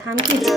थांब की ग.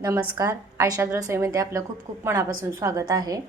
नमस्कार, आयशाद रसोईमध्ये आपलं खूप खूप मनापासून स्वागत आहे.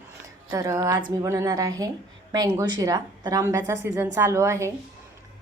तर आज मी बनवणार आहे मँगो शिरा. तर आंब्याचा सीझन चालू आहे,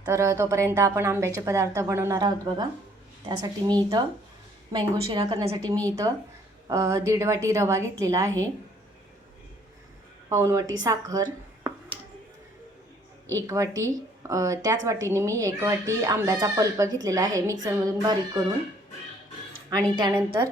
तर तोपर्यंत आपण आंब्याचे पदार्थ बनवणार आहोत बघा. त्यासाठी मी इथं मँगो शिरा करण्यासाठी मी इथं 1.5 वाटी रवा घेतलेला आहे, 1 वाटी साखर, 1 वाटी त्याच वाटीने मी 1 वाटी आंब्याचा पल्प घेतलेला आहे मिक्सरमधून बारीक करून, आणि त्यानंतर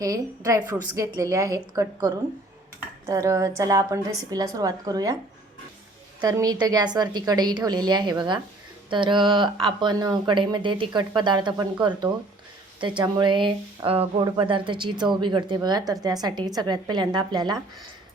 हे ड्रायफ्रूट्स घेतलेले आहेत कट करून. तर चला आपण रेसिपीला सुरुवात करूया. तर मी इथं गॅसवरती कढई ठेवलेली आहे बघा. तर आपण कढईमध्ये तिखट पदार्थ पण करतो, त्याच्यामुळे गोड पदार्थाची चव बिघडते बघा. तर त्यासाठी सगळ्यात पहिल्यांदा आपल्याला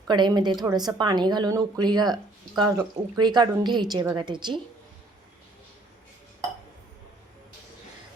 कढईमध्ये थोडंसं पाणी घालून उकळी काढून घ्यायची आहे बघा त्याची,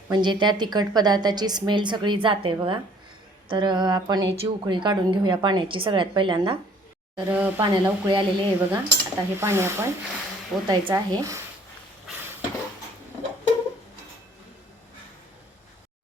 म्हणजे त्या तिखट पदार्थाची स्मेल सगळी जाते बघा. तर आपण याची उकळी काढून घेऊया पाण्याची सगळ्यात पहिल्यांदा. तर पाण्याला उकळी आलेली आहे बघा. आता हे पाणी आपण ओतायचं आहे.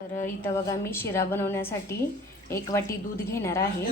तर इथं बघा मी शिरा बनवण्यासाठी 1 वाटी दूध घेणार आहे,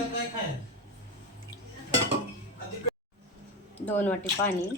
2 वाटी पाणी,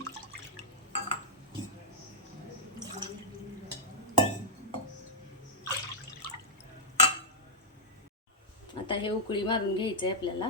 आता हे उकळी मारून घ्यायचं आहे आपल्याला.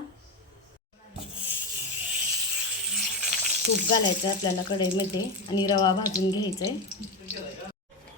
तूप घालायचं आहे आपल्याला कढईमध्ये आणि रवा भाजून घ्यायचा आहे.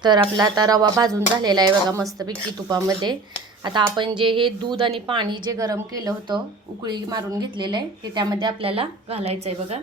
तर आपला आता रवा भाजून झालेला आहे बघा मस्तपैकी तुपामध्ये. आता आपण जे हे दूध आणि पाणी जे गरम केलं होतं, उकळी मारून घेतलेलं आहे, ते त्यामध्ये आपल्याला घालायचं आहे बघा.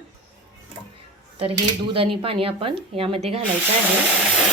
तर हे दूध आणि पाणी आपण यामध्ये घालायचं आहे.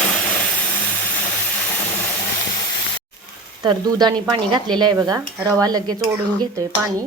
तर दूध आणि पाणी घातलेलं आहे बघा. रवा लगेच ओढून घेतोय पाणी.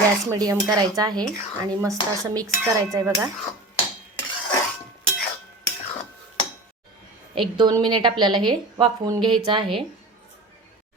गॅस मिडियम करायचा आहे आणि मस्त असं मिक्स करायचं आहे बघा. 1-2 मिनिट आपल्याला हे वाफवून घ्यायचं आहे.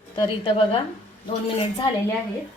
तर इथं बघा 2 मिनिट झालेले आहेत.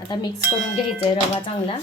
आता मिक्स करून घ्यायचं आहे रवा चांगला.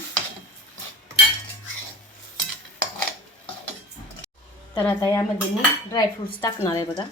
तर आता यामध्ये मी ड्रायफ्रूट्स टाकणार आहे बघा.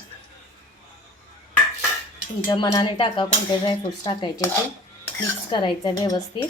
तुमच्या मनाने टाका कोणते ड्रायफ्रूट्स टाकायचे ते. मिक्स करायचं व्यवस्थित.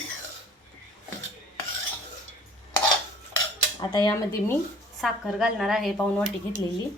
आता यामध्ये मी साखर घालणार आहे, 1 वाटी घेतलेली.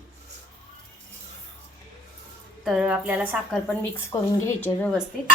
तर आपल्याला साखर पण मिक्स करून घ्यायची आहे व्यवस्थित.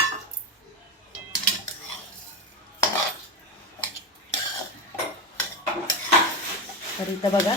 तर इथं बघा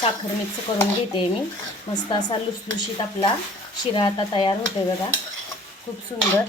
साखर मिक्स करून घेते मी. मस्त असा लुसलुशीत आपला शिरा आता तयार होतोय बघा, खूप सुंदर.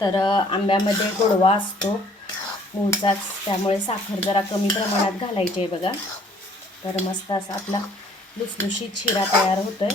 तर आंब्यामध्ये गोडवा असतो मूळचाच, त्यामुळे साखर जरा कमी प्रमाणात घालायची आहे बघा. तर मस्त असा आपला लुसलुशीत शिरा तयार होतोय.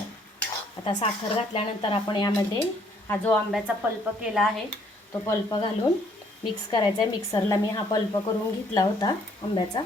आता साखर घातल्यानंतर आपण यामध्ये हा जो आंब्याचा पल्प केला आहे तो पल्प घालून मिक्स करायचा आहे. मिक्सरला मी हा पल्प करून घेतला होता आंब्याचा.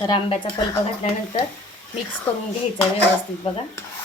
तर आंब्याचा पल्प घातल्यानंतर मिक्स करून घ्यायचा व्यवस्थित बघा.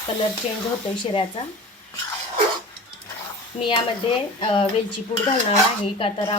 कलर चेंज होतोय शिऱ्याचा. मी यामध्ये वेलची पूड घालणार आहे का, तर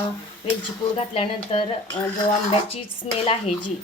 वेलची पूड घातल्यानंतर जो आंब्याची स्मेल आहे जी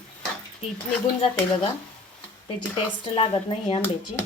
ती निघून जाते बघा, त्याची टेस्ट लागत नाही आंब्याची.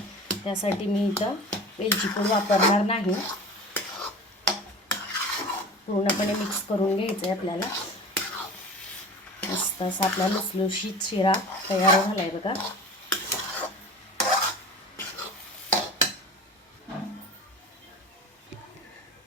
त्यासाठी मी इथं वेलची पूड वापरणार नाही. पूर्णपणे मिक्स करून घ्यायचं आहे आपल्याला. मस्त असा आपला लुसलुशीत शिरा तयार झाला आहे बघा.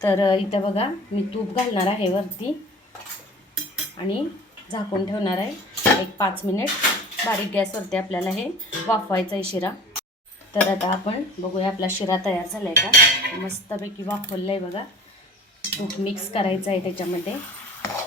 तर इथं बघा मी तूप घालणार आहे वरती आणि झाकून ठेवणार आहे 1-5 मिनिट. बारीक गॅसवरती आपल्याला हे वाफवायचं आहे शिरा. तर आता आपण बघूया आपला शिरा तयार झाला आहे का. मस्तपैकी वाफवलं आहे बघा. तूप मिक्स करायचं आहे त्याच्यामध्ये.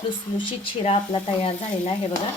लुसलुशीत शिरा आपला तयार झालेला आहे बघा.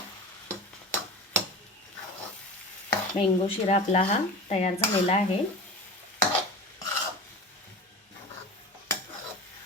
मँगो शिरा आपला हा तयार झालेला आहे.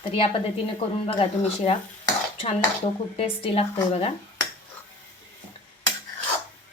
तर या पद्धतीने करून बघा तुम्ही शिरा. छान लागतो, खूप टेस्टी लागतोय बघा.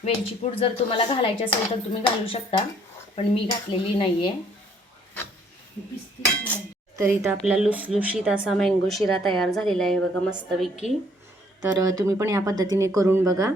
वेलची पूड जर तुम्हाला घालायची असेल तर तुम्ही घालू शकता, पण मी घातलेली नाही आहे. तर इथं आपला लुसलुशीत असा मँगो शिरा तयार झालेला आहे बघा मस्तपैकी. तर तुम्ही पण ह्या पद्धतीने करून बघा.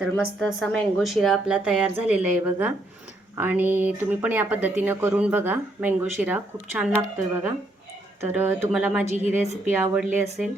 तर मस्त असा मँगो शिरा आपला तयार झालेला आहे बघा. आणि तुम्ही पण या पद्धतीनं करून बघा. मँगो शिरा खूप छान लागतोय बघा. तर तुम्हाला माझी ही रेसिपी आवडली असेल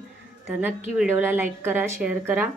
तर नक्की व्हिडिओला लाईक करा, शेअर करा,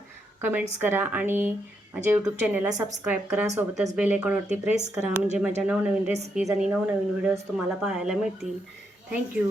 कमेंट्स करा आणि माझ्या यूट्यूब चॅनलला सबस्क्राईब करा. सोबतच बेल आयकॉनवरती प्रेस करा, म्हणजे माझ्या नवनवीन रेसिपीज आणि नवनवीन व्हिडिओज तुम्हाला पाहायला मिळतील. थँक्यू.